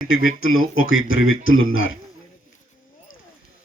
వ్యక్తులు ఇద్దరు వ్యక్తులు ఉన్నారు.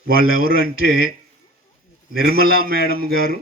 వాళ్ళు ఎవరు అంటే నిర్మలా మేడం గారు,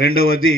రెండవది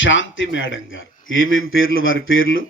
శాంతి మేడం గారు. ఏమేం పేర్లు వారి పేర్లు?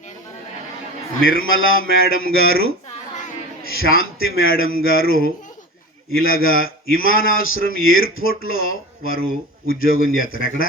నిర్మలా మేడం గారు, శాంతి మేడం గారు ఇలాగా విమానాశ్రయం ఎయిర్పోర్ట్లో వారు ఉద్యోగం చేస్తారు. ఎక్కడ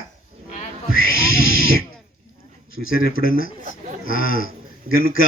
చూసారు ఎప్పుడన్నా? గనుక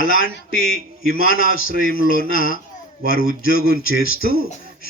అలాంటి విమానాశ్రయంలోన వారు ఉద్యోగం చేస్తూ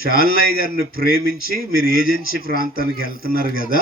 శాలినయ్య గారిని ప్రేమించి, మీరు ఏజెన్సీ ప్రాంతానికి వెళ్తున్నారు కదా,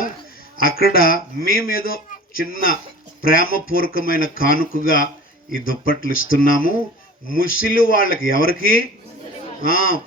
అక్కడ మేమేదో చిన్న ప్రేమపూర్వకమైన కానుకగా ఈ దుప్పట్లు ఇస్తున్నాము. ముసిలి వాళ్ళకి, ఎవరికి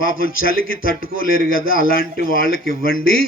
పాపం చలికి తట్టుకోలేరు కదా, అలాంటి వాళ్ళకి ఇవ్వండి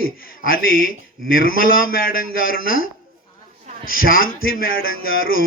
అని నిర్మలా మేడం గారున శాంతి మేడం గారు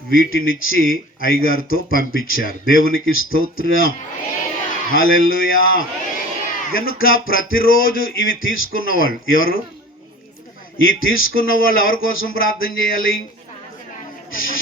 వీటినిచ్చి అయ్యగారితో పంపించారు. దేవునికి స్తోత్రం, హల్లెలూయా. కనుక ప్రతిరోజు ఇవి తీసుకున్న వాళ్ళు ఎవరు? ఈ తీసుకున్న వాళ్ళు ఎవరి కోసం ప్రార్థన చేయాలి?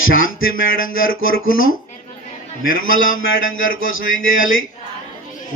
శాంతి మేడం గారి కొరకును నిర్మలా మేడం గారి కోసం ఏం చేయాలి?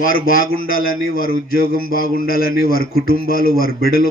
వారు బాగుండాలని, వారి ఉద్యోగం బాగుండాలని, వారి కుటుంబాలు, వారి బిడ్డలు